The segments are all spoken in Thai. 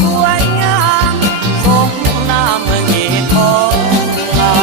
สวยงามสมน้ำเมืองเอกของลา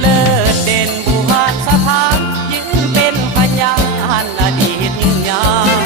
เลิศเด่นบูหารสถานยืนเป็นพยานอดีตยืนยาว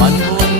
วันบุญ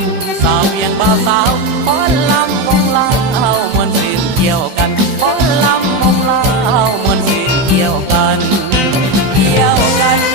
สาวเวียงบ่าวสาวฟ้อนลำวงลาวมวนซื่นเกี่ยวกันฟ้อนลำวงลาวมวนซื่นเกี่ยวกัน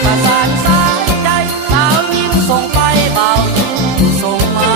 ประสานสายใจสาวยิ้มส่งไปบ่าวยิ้มส่งมา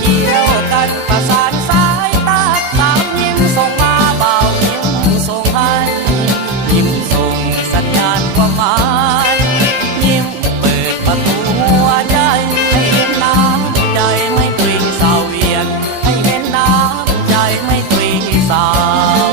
เกี่ยวกันประสานสายตาสาวยิ้มส่งมาบ่าวยิ้มส่งให้ยิ้มส่งสัญญาณความหมายยิ้มเปิดประตูหัวใจให้เห็นน้ำใจไม่ตรีสาวเวียงให้เห็นน้ำใจไม่ตรีสาว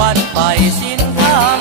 ปัดไปสิ้นธรรม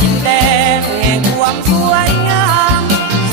ดินแดนแห่งความสวยงาม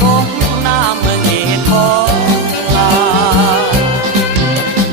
สมน้ำเมืองเอกของลา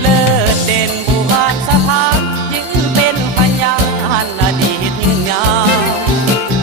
เลิศเด่นบูหารสถานยืนเป็นพยานอดีตยืนยาว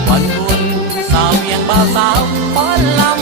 วันบุญสาวเวียงบ่าวสาวฟ้อนลำ